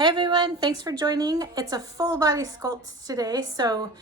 Hey everyone, thanks for joining. It's a full body sculpt today, so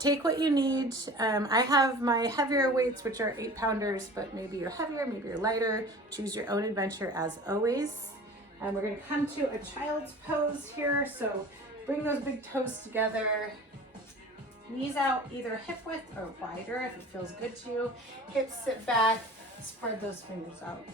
take what you need. I have my heavier weights, which are 8 pounders, but maybe you're heavier, maybe you're lighter. Choose your own adventure as always. We're gonna come to a child's pose here, so bring those big toes together. Knees out, either hip width or wider if it feels good to you. Hips sit back, spread those fingers out.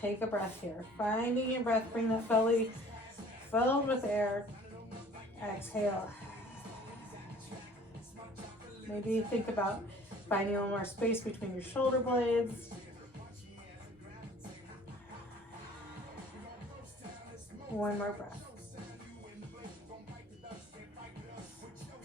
Take a breath here. Finding your breath, bring that belly filled with air. Exhale. Maybe think about finding a little more space between your shoulder blades. One more breath.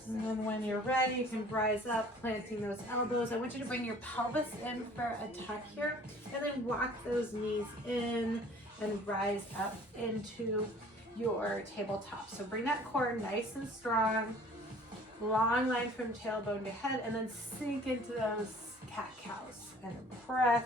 And then when you're ready, you can rise up, planting those elbows. I want you to bring your pelvis in for a tuck here, and then walk those knees in and rise up into your tabletop. So bring that core nice and strong, long line from tailbone to head, and then sink into those cat-cows and press,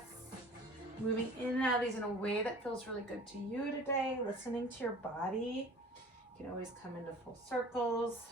moving in and out of these in a way that feels really good to you today, listening to your body. You can always come into full circles.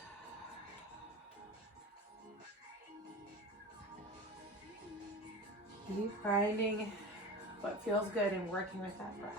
Keep finding what feels good and working with that breath.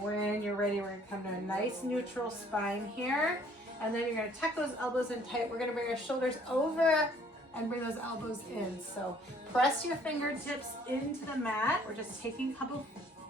When you're ready, we're gonna come to a nice neutral spine here. And then you're gonna tuck those elbows in tight. We're gonna bring our shoulders over and bring those elbows in. So press your fingertips into the mat. We're just taking a couple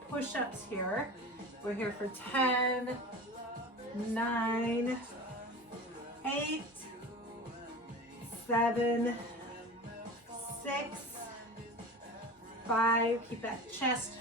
push-ups here. We're here for 10, 9, 8, 7, 6, 5, keep that chest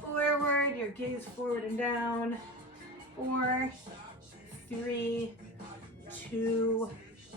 forward, your gaze forward and down. 4, 3, 2,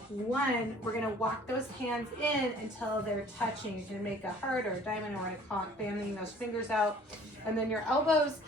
1. We're gonna walk those hands in until they're touching. You're gonna make a heart or a diamond, and we're gonna call it fanning those fingers out. And then your elbows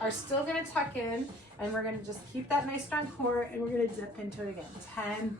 are still gonna tuck in, and we're gonna just keep that nice strong core, and we're gonna dip into it again. 10,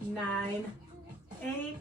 9, 8,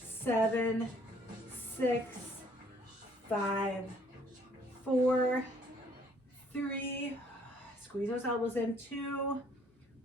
7, 6, 5, 4, 3, squeeze those elbows in, 2,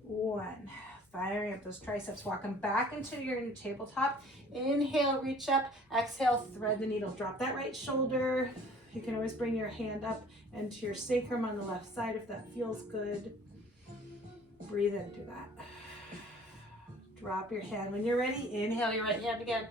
1. Firing up those triceps, walk them back into your tabletop. Inhale, reach up. Exhale, thread the needle. Drop that right shoulder. You can always bring your hand up into your sacrum on the left side if that feels good. Breathe into that. Drop your hand. When you're ready, inhale your right hand again.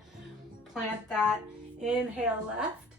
Plant that. Inhale left.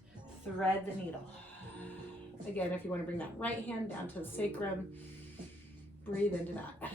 Thread the needle. Again, if you want to bring that right hand down to the sacrum, breathe into that.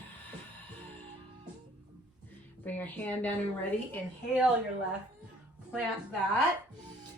Bring your hand down and ready. Inhale your left. Plant that.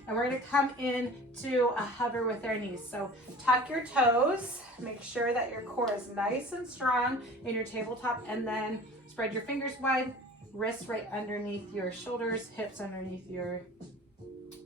And we're going to come in to a hover with our knees. So tuck your toes. Make sure that your core is nice and strong in your tabletop. And then spread your fingers wide. Wrists right underneath your shoulders. Hips underneath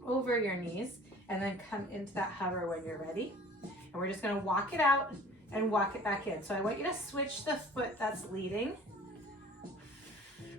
over your knees. And then come into that hover when you're ready. And we're just going to walk it out and walk it back in. So I want you to switch the foot that's leading.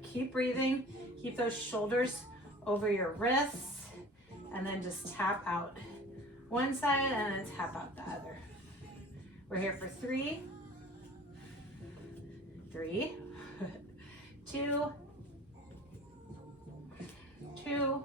Keep breathing. Keep those shoulders over your wrists. And then just tap out one side and then tap out the other. We're here for 3, 3, 2, 2,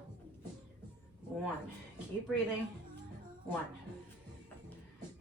1. Keep breathing. 1.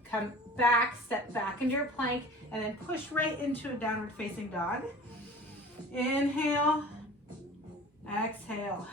Come back, step back into your plank, and then push right into a downward facing dog. Inhale, exhale.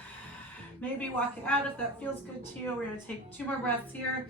Maybe walk it out if that feels good to you. We're gonna take 2 more breaths here.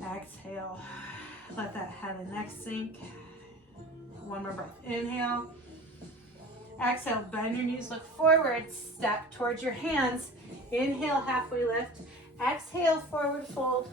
Exhale, let that head and neck sink. 1 more breath, inhale. Exhale, bend your knees, look forward, step towards your hands. Inhale, halfway lift. Exhale, forward fold.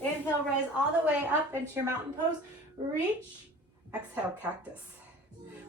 Inhale, rise all the way up into your mountain pose. Reach. Exhale, cactus.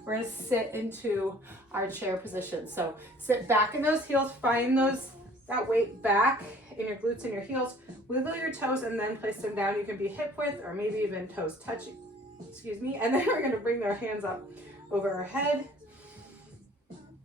We're gonna sit into our chair position. So sit back in those heels, find that weight back in your glutes and your heels. Wiggle your toes and then place them down. You can be hip width or maybe even toes touching. Excuse me. And then we're gonna bring our hands up over our head.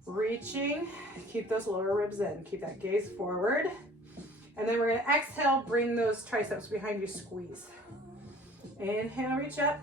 Reaching, keep those lower ribs in. Keep that gaze forward. And then we're gonna exhale, bring those triceps behind you, squeeze. Inhale, reach up.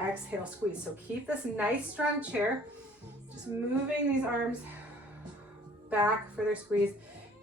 Exhale, squeeze. So keep this nice strong chair. Just moving these arms back for their squeeze.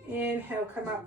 Inhale, come up.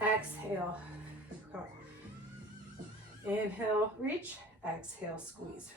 Exhale, come up. Inhale, reach. Exhale, squeeze.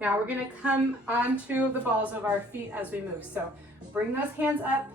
Now we're gonna come onto the balls of our feet as we move. So bring those hands up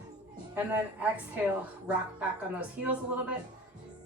and then exhale, rock back on those heels a little bit.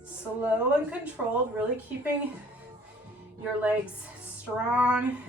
Slow and controlled, really keeping your legs strong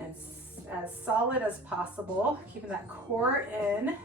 and as solid as possible. Keeping that core in.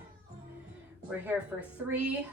We're here for 3,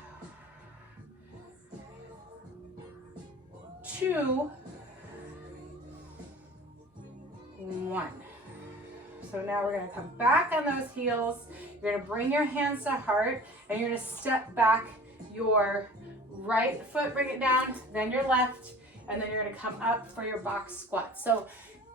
2, 1. So now we're gonna come back on those heels. You're gonna bring your hands to heart and you're gonna step back your right foot, bring it down, then your left, and then you're gonna come up for your box squat. So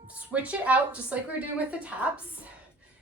switch it out just like we were doing with the taps.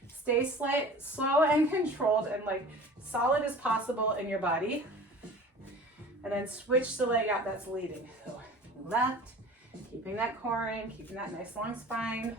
Stay slow and controlled and like solid as possible in your body. And then switch the leg out that's leading. So left, keeping that core in, keeping that nice long spine,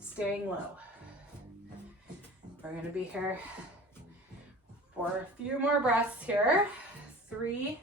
staying low. We're gonna be here for a few more breaths here. 3,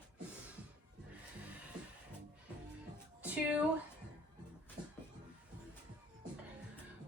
2,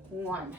1.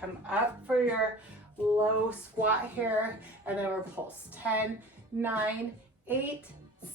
Come up for your low squat here, and then we're pulse. 10, 9, 8,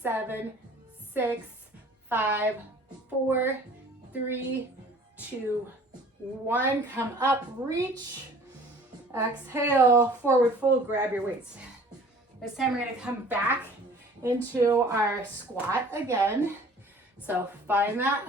7, 6, 5, 4, 3, 2, 1. Come up, reach. Exhale, forward fold, grab your weights. This time we're gonna come back into our squat again. So find that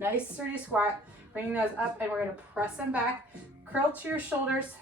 nice sturdy squat, bringing those up, and we're gonna press them back. Curl to your shoulders,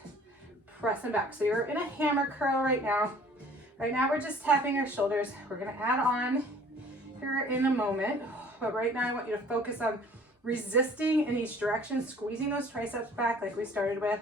press them back. So you're in a hammer curl right now. Right now we're just tapping our shoulders. We're gonna add on here in a moment, but right now I want you to focus on resisting in each direction, squeezing those triceps back like we started with,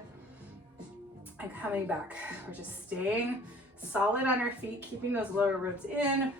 and coming back. We're just staying solid on our feet, keeping those lower ribs in,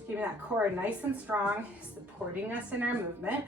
keeping that core nice and strong, supporting us in our movement.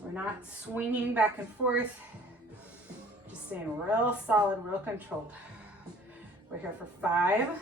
We're not swinging back and forth, just staying real solid, real controlled. We're here for 5,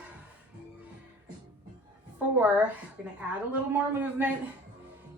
4, we're gonna add a little more movement.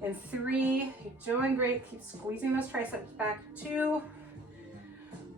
In 3, you're doing great, keep squeezing those triceps back. 2,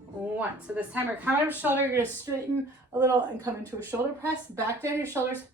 1. So this time we're coming up shoulder, you're gonna straighten a little and come into a shoulder press, back down your shoulders,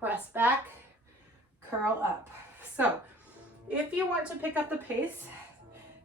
press back, curl up. So if you want to pick up the pace,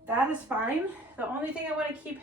that is fine. The only thing I want to keep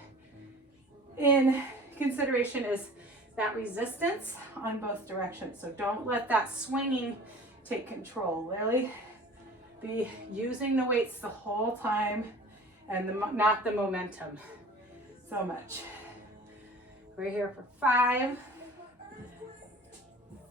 in consideration is that resistance on both directions. So don't let that swinging take control. Really be using the weights the whole time and not the momentum so much. We're here for 5,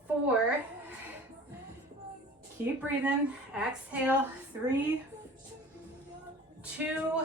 4, keep breathing, exhale, 3, 2,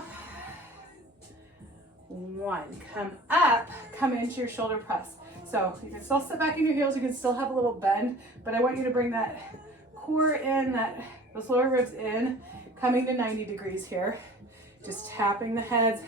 1. Come up, come into your shoulder press. So you can still sit back in your heels, you can still have a little bend, but I want you to bring that core in, those lower ribs in, coming to 90 degrees here. Just tapping the heads,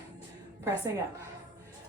pressing up.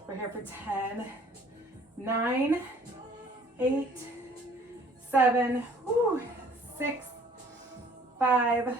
We're here for 10, 9, 8, 7, 6, 5,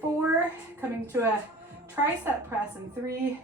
4, coming to a tricep press in 3,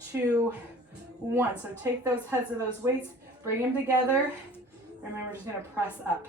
2, 1. So take those heads of those weights, bring them together, and then we're just gonna press up.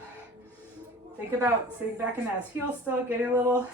Think about sitting back in that heel still, get a little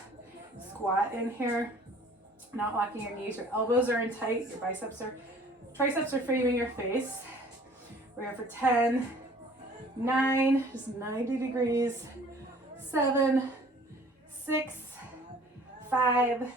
squat in here, not locking your knees, your elbows are in tight, your triceps are framing your face. We're here for 10, 9, just 90 degrees, 7, 6, 5,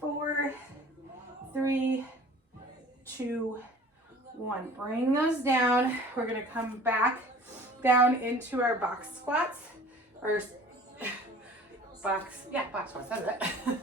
4, 3, 2, 1. Bring those down. We're gonna come back down into our box squats, or box squats, that's it.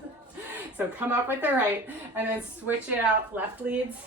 So come up with the right, and then switch it out, left leads,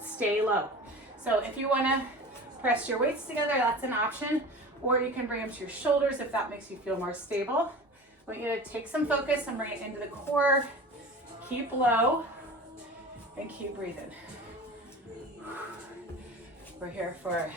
stay low. So if you wanna press your weights together, that's an option. Or you can bring them to your shoulders if that makes you feel more stable. I want you to take some focus and bring it into the core. Keep low and keep breathing. We're here for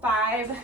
5,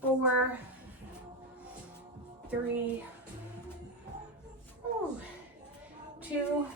4, 3, 2,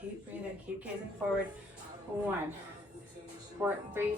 keep breathing, keep gazing forward. 1, 4, 3,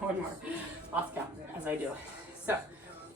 one more, lost count as I do. So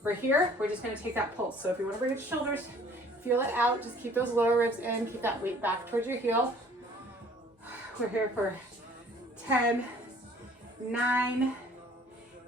we're here, we're just gonna take that pulse. So if you wanna bring it to shoulders, feel it out, just keep those lower ribs in, keep that weight back towards your heel. We're here for 10, 9,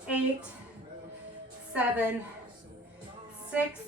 8, 7, 6,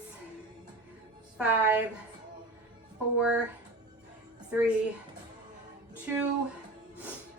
5, 4, 3, 2,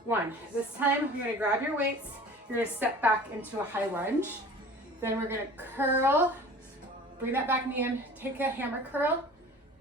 1. This time you're gonna grab your weights, you're gonna step back into a high lunge. Then we're gonna curl, bring that back knee in, take a hammer curl,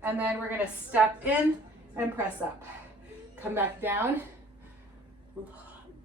and then we're gonna step in and press up. Come back down,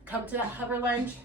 come to that hover lunge,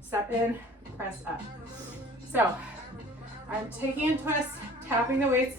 step in, press up. So I'm taking a twist, tapping the weights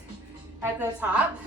at the top,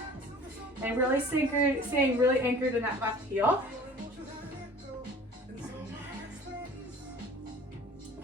and really staying really anchored in that left heel.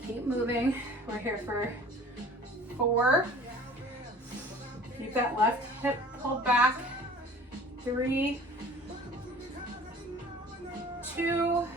Keep moving. We're here for 4. Keep that left hip pulled back. 3, 2,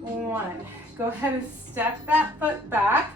1. Go ahead and step that foot back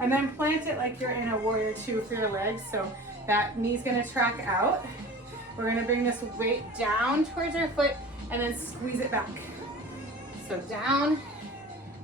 and then plant it like you're in a warrior 2 for your legs. So that knee's gonna track out. We're gonna bring this weight down towards our foot and then squeeze it back. So down,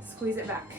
squeeze it back.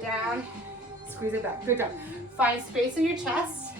Down, squeeze it back. Good job. Find space in your chest.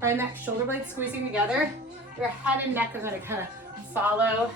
Find that shoulder blade squeezing together. Your head and neck are gonna kind of follow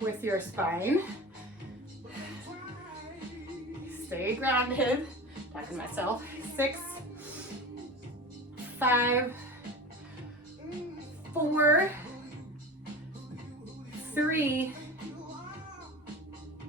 with your spine. Stay grounded. Talking to myself. 6, 5, 4, 3,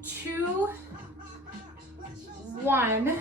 2, 1.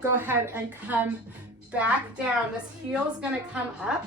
Go ahead and come back down. This heel is gonna come up,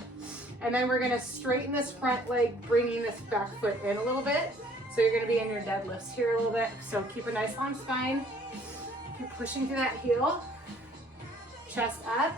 and then we're gonna straighten this front leg, bringing this back foot in a little bit. So you're gonna be in your deadlifts here a little bit. So keep a nice long spine. Keep pushing through that heel. Chest up.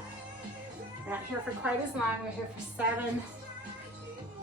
Not here for quite as long. We're here for 7,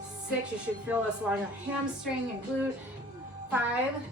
6. You should feel this along your hamstring and glute. 5,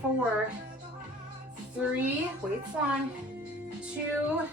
4, 3. Weights long. 2,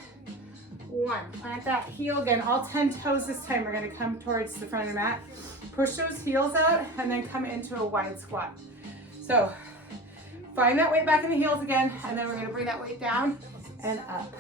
1. Plant that heel again. All 10 toes this time. We're going to come towards the front of the mat. Push those heels out and then come into a wide squat. So find that weight back in the heels again, and then we're going to bring that weight down and up.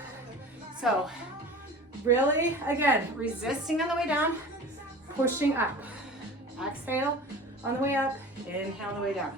So really, again, resisting on the way down, pushing up. Exhale on the way up, inhale on the way down.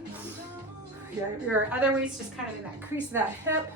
Your other weight's just kind of in that crease of that hip.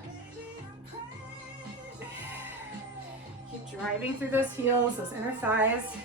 Keep driving through those heels, those inner thighs.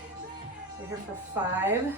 We're here for 5,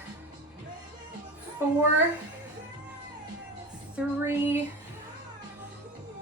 4, 3,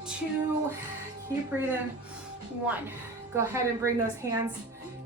2, keep breathing, 1. Go ahead and bring those hands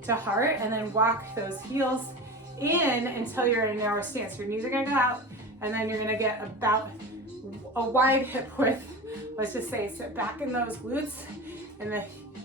to heart and then walk those heels in until you're in a narrow stance. Your knees are gonna go out and then you're gonna get about a wide hip width. Let's just say sit back in those glutes and the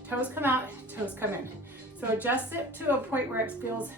toes come out, toes come in. So adjust it to a point where it feels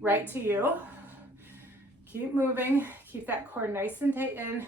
right to you. Keep moving, keep that core nice and tight in.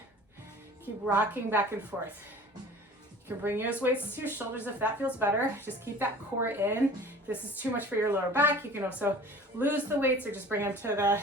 Keep rocking back and forth. You can bring those weights to your shoulders if that feels better. Just keep that core in. If this is too much for your lower back, you can also lose the weights or just bring them to the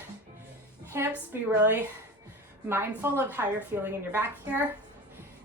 hips. Be really mindful of how you're feeling in your back here.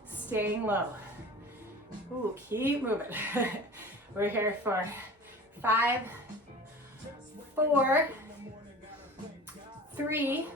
Staying low. Ooh, keep moving. We're here for 5, 4, 3,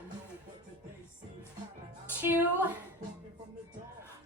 2,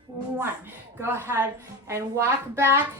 1. Go ahead and walk back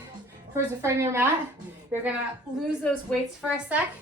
towards the front of your mat. You're gonna lose those weights for a sec,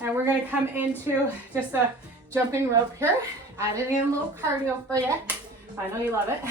and we're gonna come into just a jumping rope here. Adding in a little cardio for you. I know you love it.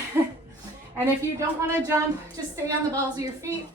And if you don't want to jump, just stay on the balls of your feet.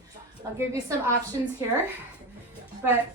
I'll give you some options here. But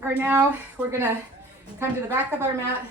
for now, we're gonna come to the back of our mat.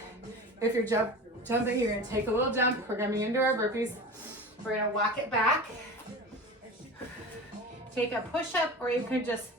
If you're jumping, you're gonna take a little jump. We're gonna be into our burpees. We're gonna walk it back. Take a push-up, or you can just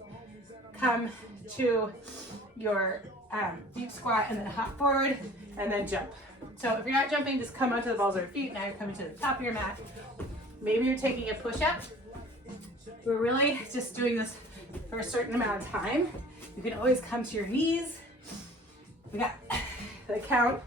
come to your deep squat and then hop forward and then jump. So if you're not jumping, just come onto the balls of your feet. Now you're coming to the top of your mat. Maybe you're taking a push-up. We're really just doing this for a certain amount of time. You can always come to your knees. We got the count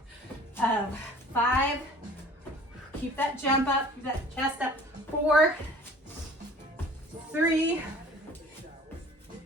of 5. Keep that jump up, keep that chest up. 4, 3,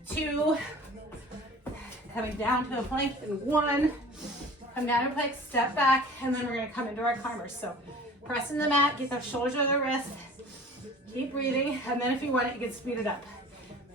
2, coming down to a plank, and 1. Come down to a plank, step back, and then we're gonna come into our climbers. So press in the mat, get the shoulders or the wrist, keep breathing, and then if you want it, you can speed it up.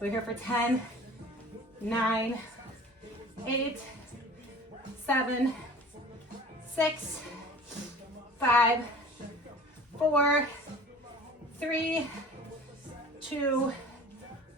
We're here for 10, 9, 8, 7, 6, 5, 4, 3, 2,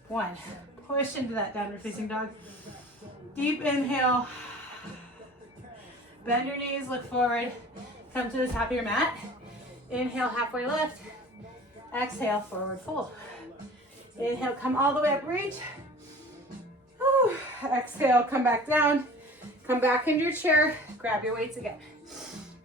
1. Push into that downward facing dog. Deep inhale. Bend your knees, look forward. Come to the top of your mat. Inhale, halfway lift. Exhale, forward fold. Inhale, come all the way up, reach. Whew. Exhale, come back down. Come back into your chair. Grab your weights again.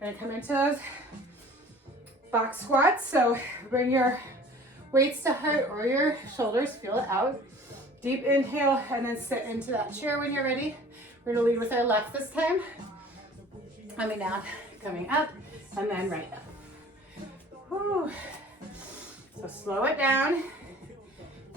We're gonna come into those box squats. So bring your weights to heart or your shoulders. Feel it out. Deep inhale, and then sit into that chair when you're ready. We're gonna lead with our left this time. Coming down, coming up, and then right up. Whew. So slow it down.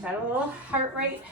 Got a little heart rate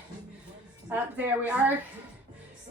up there. We are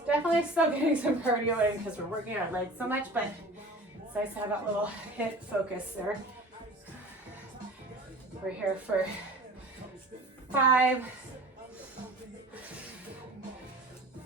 definitely still getting some cardio in because we're working our legs so much, but it's nice to have that little hip focus there. We're here for 5,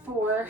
4,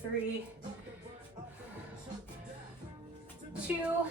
3, 2,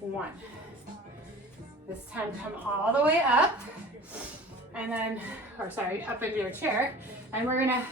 1. This time come all the way up and then, up into your chair. And we're gonna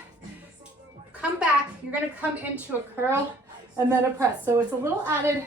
come back. You're gonna come into a curl and then a press. So it's a little added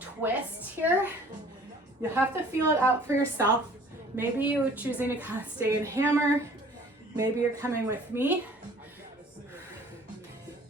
twist here. You'll have to feel it out for yourself. Maybe you're choosing to kind of stay in hammer. Maybe you're coming with me.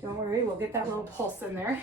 Don't worry, we'll get that little pulse in there.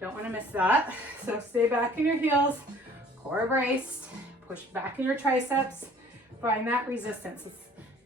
Don't want to miss that. So stay back in your heels, core braced, push back in your triceps, find that resistance. It's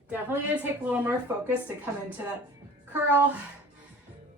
definitely gonna take a little more focus to come into that curl,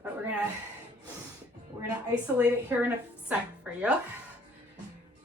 but we're gonna isolate it here in a sec for you.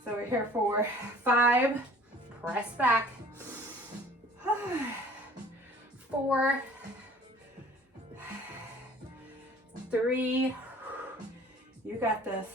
So we're here for 5, press back, 4, 3, you got this,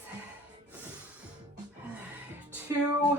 2,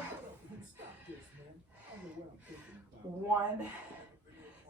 1,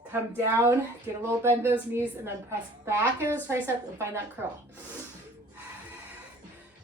come down, get a little bend of those knees, and then press back in those triceps and find that curl.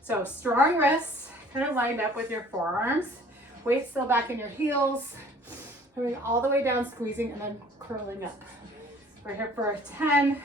So strong wrists, kind of lined up with your forearms, weight still back in your heels, coming all the way down, squeezing, and then curling up. We're here for 10,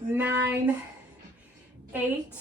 9, 8,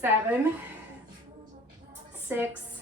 7, 6,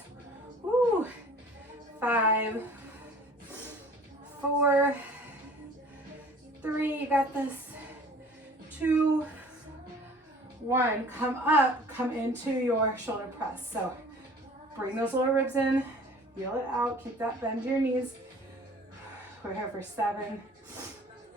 5, 4, 3, you got this, 2, 1, come up, come into your shoulder press. So bring those lower ribs in, feel it out, keep that bend to your knees. We're here for 7,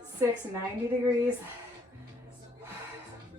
6, 90 degrees,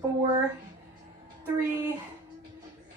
4, 3,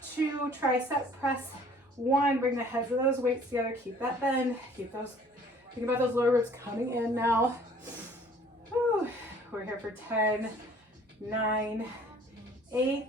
2, tricep press, 1, bring the heads of those weights together, keep that bend, think about those lower ribs coming in now. Whew. We're here for 10, 9, 8,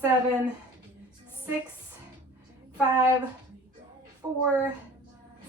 7, 6, 5, 4,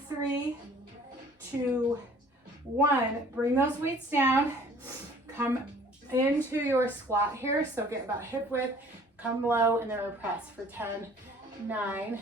3, 2, 1. Bring those weights down. Come into your squat here. So get about hip width, come low, and then we'll press for 10, 9,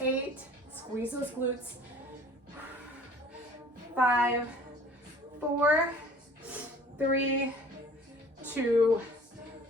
8, squeeze those glutes, 5, 4, 3, 2,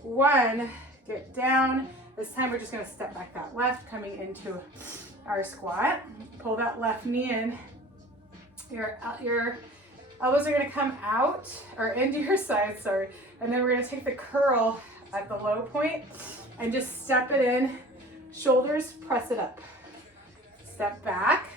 1. Get down. This time we're just gonna step back that left, coming into our squat. Pull that left knee in. Your elbows are gonna come out or into your sides, sorry. And then we're gonna take the curl at the low point and just step it in. Shoulders, press it up. Step back,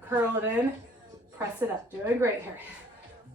curl it in, press it up. Doing great here.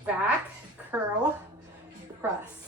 Back, curl, press.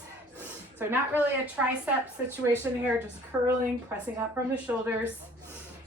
So not really a tricep situation here, just curling, pressing up from the shoulders.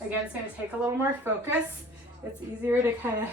Again, it's gonna take a little more focus. It's easier to kind of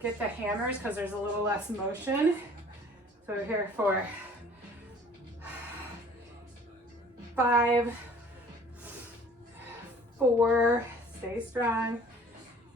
get the hammers because there's a little less motion. So we're here for 5, 4, stay strong.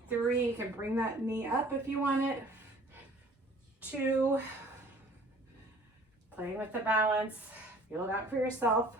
3, you can bring that knee up if you want it. 2, playing with the balance. Feel it out for yourself.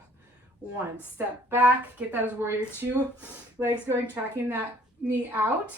1, step back, get those warrior 2 legs going, tracking that knee out.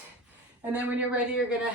And then when you're ready, you're gonna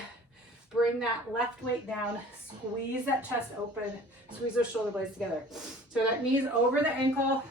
bring that left weight down, squeeze that chest open, squeeze those shoulder blades together. So that knee's over the ankle.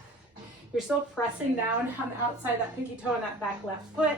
You're still pressing down on the outside, that pinky toe on that back left foot.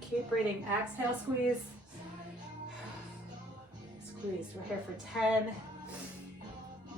Keep breathing, exhale, squeeze. Squeeze, we're here for 10,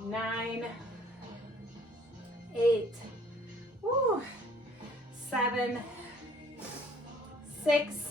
9, 8, 7, 6,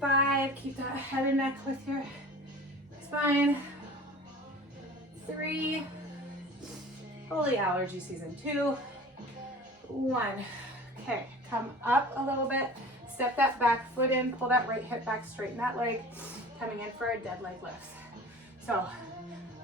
5, keep that head and neck with your spine. 3, holy allergy season 2, 1. Okay, come up a little bit, step that back foot in, pull that right hip back, straighten that leg, coming in for a dead leg lift. So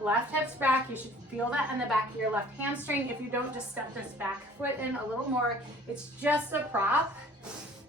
left hip's back, you should feel that in the back of your left hamstring. If you don't, just step this back foot in a little more. It's just a prop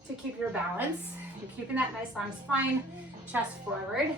to keep your balance. You're keeping that nice long spine, chest forward.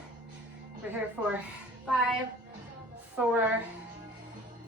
We're here for 5, 4,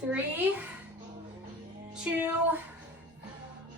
3, 2,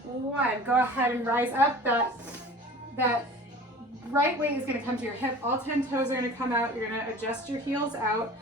1. Go ahead and rise up. That right weight is gonna come to your hip. All 10 toes are gonna come out. You're gonna adjust your heels out.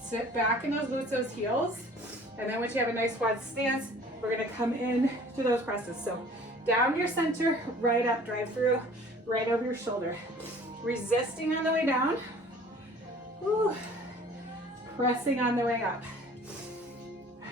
Sit back in those glutes, those heels. And then once you have a nice quad stance, we're gonna come in to those presses. So down your center, right up, drive through, right over your shoulder. Resisting on the way down. Woo. Pressing on the way up.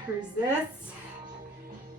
Resist.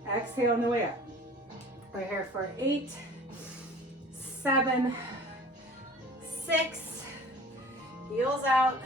Exhale on the way up. We're here for 8, 7, 6, heels out,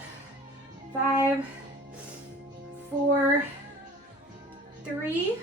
5, 4, 3,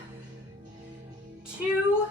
2,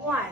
1.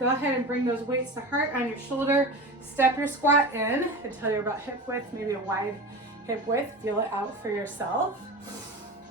Go ahead and bring those weights to heart on your shoulder. Step your squat in until you're about hip width, maybe a wide hip width. Feel it out for yourself.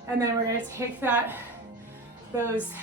And then we're gonna take those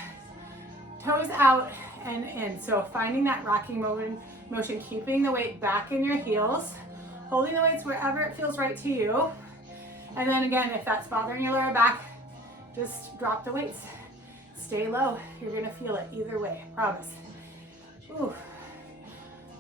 toes out and in. So finding that rocking motion, keeping the weight back in your heels, holding the weights wherever it feels right to you. And then again, if that's bothering your lower back, just drop the weights. Stay low. You're gonna feel it either way, I promise. Ooh.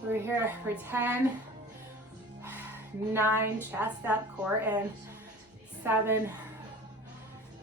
We're here for 10, 9, chest up, core in, 7,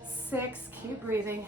6, keep breathing,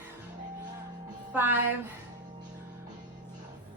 5,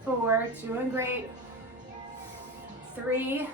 4, doing great, 3,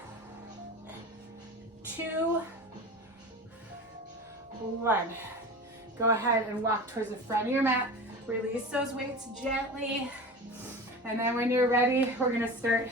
2, 1. Go ahead and walk towards the front of your mat. Release those weights gently. And then when you're ready, we're gonna start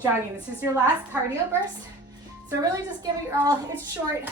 jogging. This is your last cardio burst. So really just give it your all. It's short,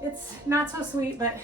it's not so sweet, but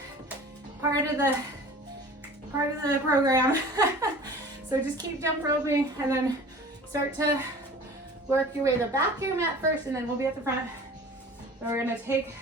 part of the program. So just keep jump roping and then start to work your way to the back of your mat first, and then we'll be at the front. So we're gonna take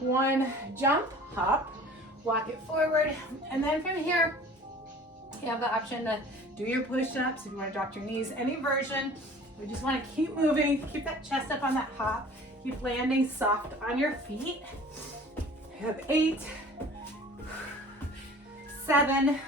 one jump, hop, walk it forward, and then from here, you have the option to do your push-ups if you want to drop your knees, any version. We just want to keep moving, keep that chest up on that hop, keep landing soft on your feet. We have 8, 7,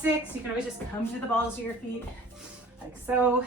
6. You can always just come to the balls of your feet like so.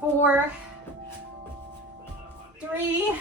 4, 3,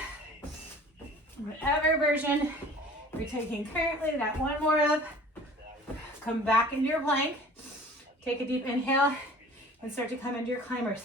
whatever version you're taking currently, that one more of. Come back into your plank. Take a deep inhale and start to come into your climbers.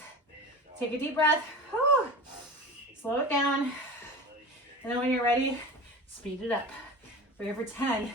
Take a deep breath. Whew. Slow it down. And then when you're ready, speed it up. We're here for 10,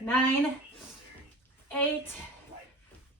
9, 8,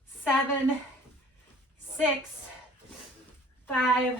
7, 6, 5.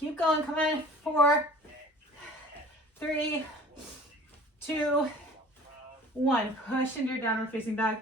Keep going. Come on. 4, 3, 2, 1. Push into your downward facing dog.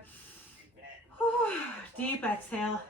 Whew. Deep exhale.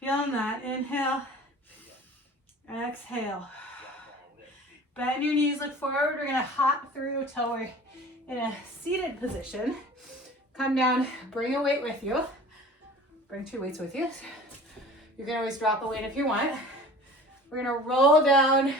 Feeling that. Inhale. Exhale. Bend your knees, look forward. We're going to hop through till we're in a seated position. Come down, bring a weight with you. Bring 2 weights with you. You can always drop a weight if you want. We're going to roll down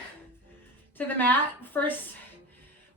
to the mat. First,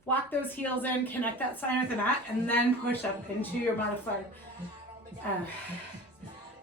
walk those heels in, connect that spine with the mat, and then push up into your modified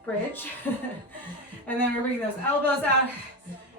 bridge. And then we're bringing those elbows out,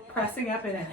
pressing up and in.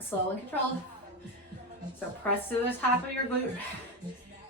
Slow and controlled. So press to the top of your glute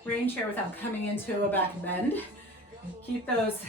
range here without coming into a back bend. Keep those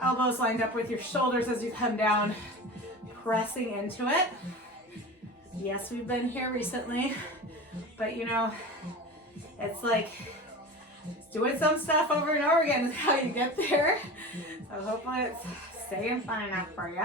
elbows lined up with your shoulders as you come down, pressing into it. Yes, we've been here recently, but you know, it's like doing some stuff over and over again is how you get there. So hopefully it's staying fun enough for you.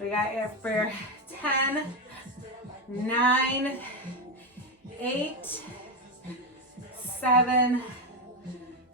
We got you for 10, 9, 8, 7,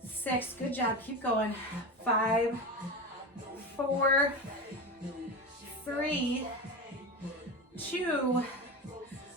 6. Good job. Keep going. 5, 4, 3, 2,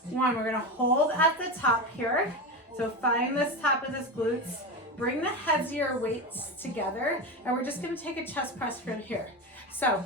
1. We're going to hold at the top here. So find this top of this glutes. Bring the heads of your weights together. And we're just going to take a chest press from here. So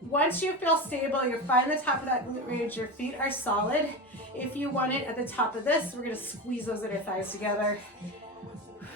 once you feel stable, you find the top of that glute range, your feet are solid. If you want it at the top of this, we're gonna squeeze those inner thighs together.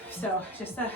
So just a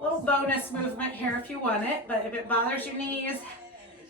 little bonus movement here if you want it, but if it bothers your knees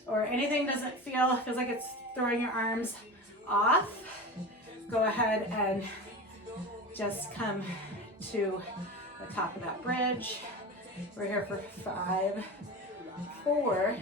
or anything feels like it's throwing your arms off, go ahead and just come to the top of that bridge. We're here for 5, 4,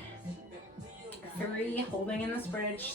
3, holding in this bridge,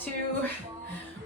2,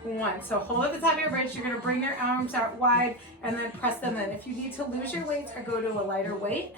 1. So hold at the top of your bridge. You're going to bring your arms out wide and then press them in. If you need to lose your weights or go to a lighter weight,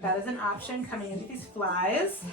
that is an option coming into these flies.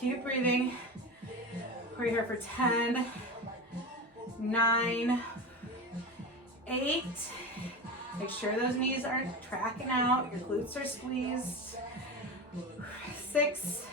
Keep breathing. We're here for 10, 9, 8. Make sure those knees aren't tracking out. Your glutes are squeezed. 6,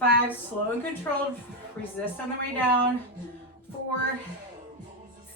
5, slow and controlled. Resist on the way down. 4,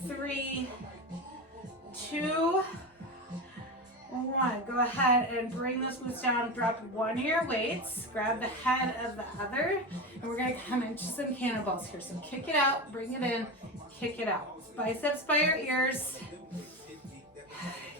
3, 2, 1. Go ahead and bring those glutes down. Drop one of your weights. Grab the head of the other. And we're going to come into some cannonballs here. So kick it out, bring it in, kick it out. Biceps by your ears.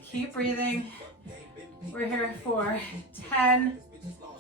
Keep breathing. We're here for 10.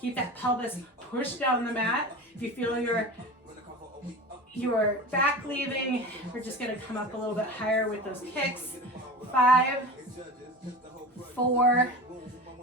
Keep that pelvis pushed down the mat. If you feel your back leaving, we're just going to come up a little bit higher with those kicks. 5, 4,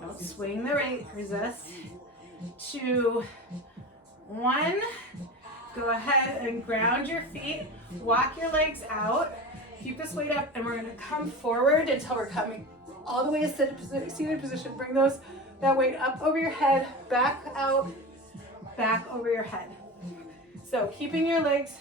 don't swing the right, resist. 2, 1. Go ahead and ground your feet. Walk your legs out. Keep this weight up, and we're going to come forward until we're coming all the way to seated position. Bring that weight up over your head, back out, back over your head. So keeping your legs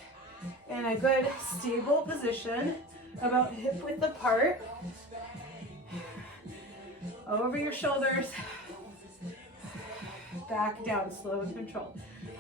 in a good stable position, about hip width apart, over your shoulders, back down, slow and controlled.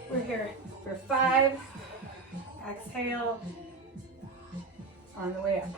We're here for 5, exhale, on the way up.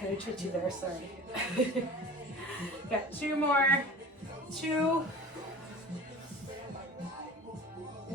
Kind of tricked you there, sorry. Got 2 more. 2,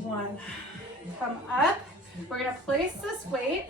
1. Come up. We're gonna place this weight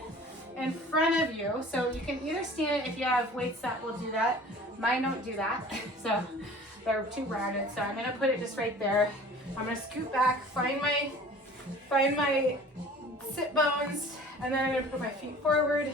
in front of you. So you can either stand it if you have weights that will do that. Mine don't do that, so they're too rounded. So I'm gonna put it just right there. I'm gonna scoot back, find my sit bones, and then I'm gonna put my feet forward.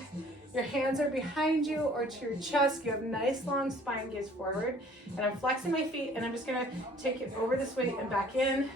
Your hands are behind you or to your chest. You have nice long spine gaze forward. And I'm flexing my feet and I'm just gonna take it over this weight and back in.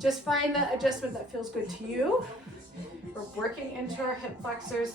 Just find the adjustment that feels good to you. We're working into our hip flexors,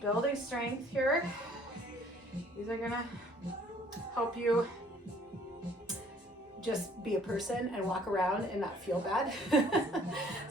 building strength here. These are gonna help you just be a person and walk around and not feel bad.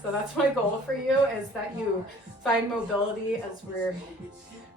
So that's my goal for you, is that you find mobility as we're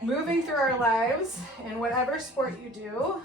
moving through our lives in whatever sport you do,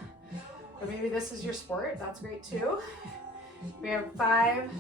or maybe this is your sport, that's great too. We have 5,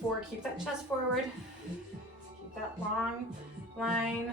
4, keep that chest forward, keep that long line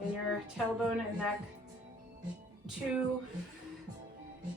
in your tailbone and neck. 2,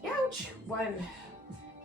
ouch, 1,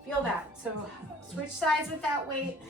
feel that. So switch sides with that weight,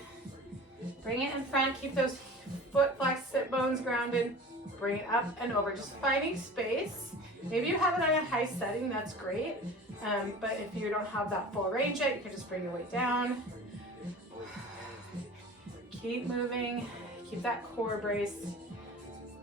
bring it in front, keep those foot flex, sit bones grounded, bring it up and over, just finding space. Maybe you have it on a high setting, that's great. But if you don't have that full range yet, you can just bring your weight down. Keep moving, keep that core brace,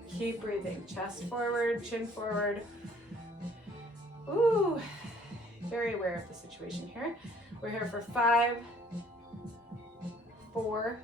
keep breathing, chest forward, chin forward. Ooh, very aware of the situation here. We're here for 5, 4,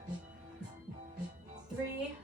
3,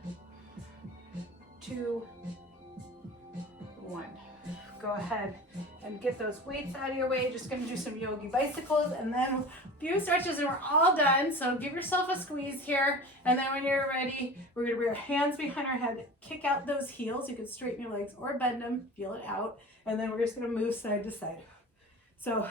2, 1. Go ahead and get those weights out of your way. Just gonna do some yogi bicycles and then a few stretches and we're all done. So give yourself a squeeze here. And then when you're ready, we're gonna bring our hands behind our head, kick out those heels. You can straighten your legs or bend them, feel it out. And then we're just gonna move side to side. So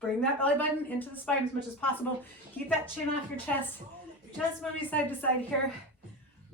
bring that belly button into the spine as much as possible. Keep that chin off your chest. Just moving side to side here.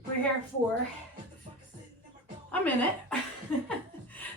We're here for a minute.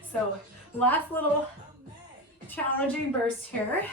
So last little challenging burst here.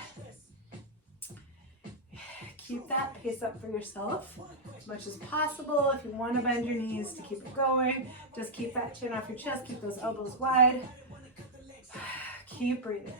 Keep that pace up for yourself as much as possible. If you want to bend your knees to keep it going, just keep that chin off your chest, keep those elbows wide. Keep breathing.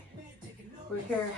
We're here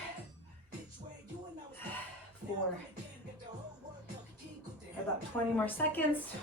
for about 20 more seconds.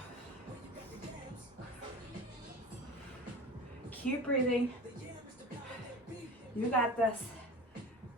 Keep breathing. You got this.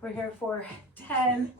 We're here for 10,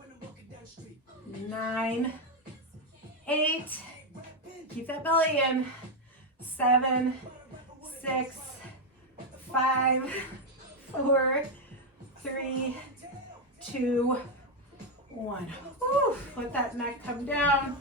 9, 8. Keep that belly in. 7, 6, 5, 4, 3, 2, 1. Woo. Let that neck come down.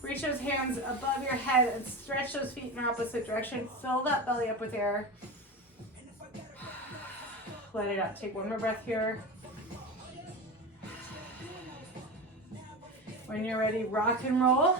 Reach those hands above your head and stretch those feet in the opposite direction. Fill that belly up with air. Let it out. Take one more breath here. When you're ready, rock and roll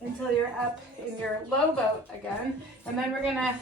until you're up in your low boat again. And then we're gonna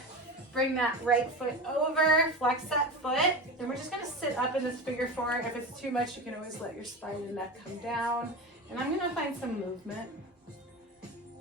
bring that right foot over, flex that foot, and we're just gonna sit up in this figure 4. If it's too much, you can always let your spine and neck come down. And I'm gonna find some movement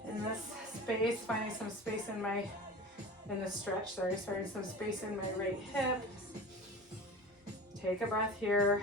in this space, finding some space in the stretch, sorry, finding some space in my right hip. Take a breath here.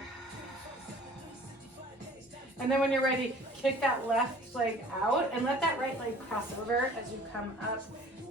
And then when you're ready, kick that left leg out and let that right leg cross over as you come up,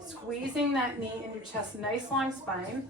squeezing that knee into your chest, nice long spine.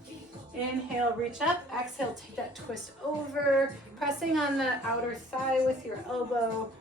Inhale, reach up. Exhale, take that twist over, pressing on the outer thigh with your elbow,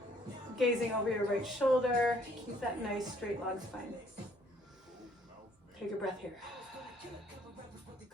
gazing over your right shoulder. Keep that nice straight long spine. Take a breath here.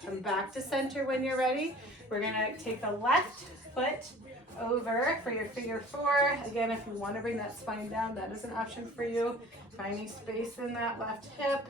Come back to center when you're ready. We're gonna take the left foot over for your figure 4. Again, if you want to bring that spine down, that is an option for you. Finding space in that left hip,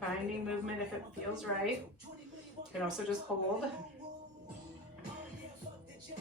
finding movement if it feels right. You can also just hold.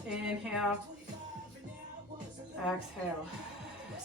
Inhale, exhale.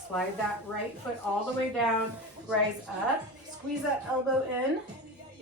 Slide that right foot all the way down, rise up, squeeze that elbow in.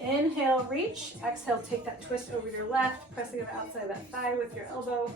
Inhale, reach. Exhale, take that twist over your left, pressing the outside of that thigh with your elbow,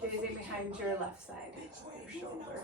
gazing behind your left side, your shoulder.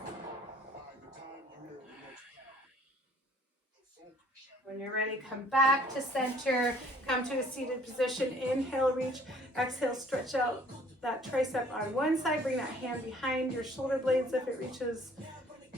When you're ready, come back to center, come to a seated position, inhale, reach, exhale, stretch out that tricep on one side, bring that hand behind your shoulder blades if it reaches.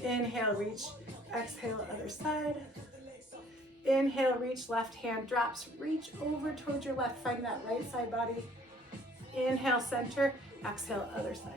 Inhale, reach, exhale, other side. Inhale, reach, left hand drops, reach over towards your left, find that right side body. Inhale, center, exhale, other side.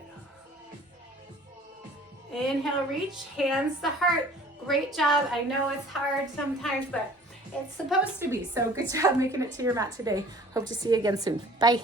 Inhale, reach, hands to heart. Great job. I know it's hard sometimes, but it's supposed to be. So good job making it to your mat today. Hope to see you again soon. Bye.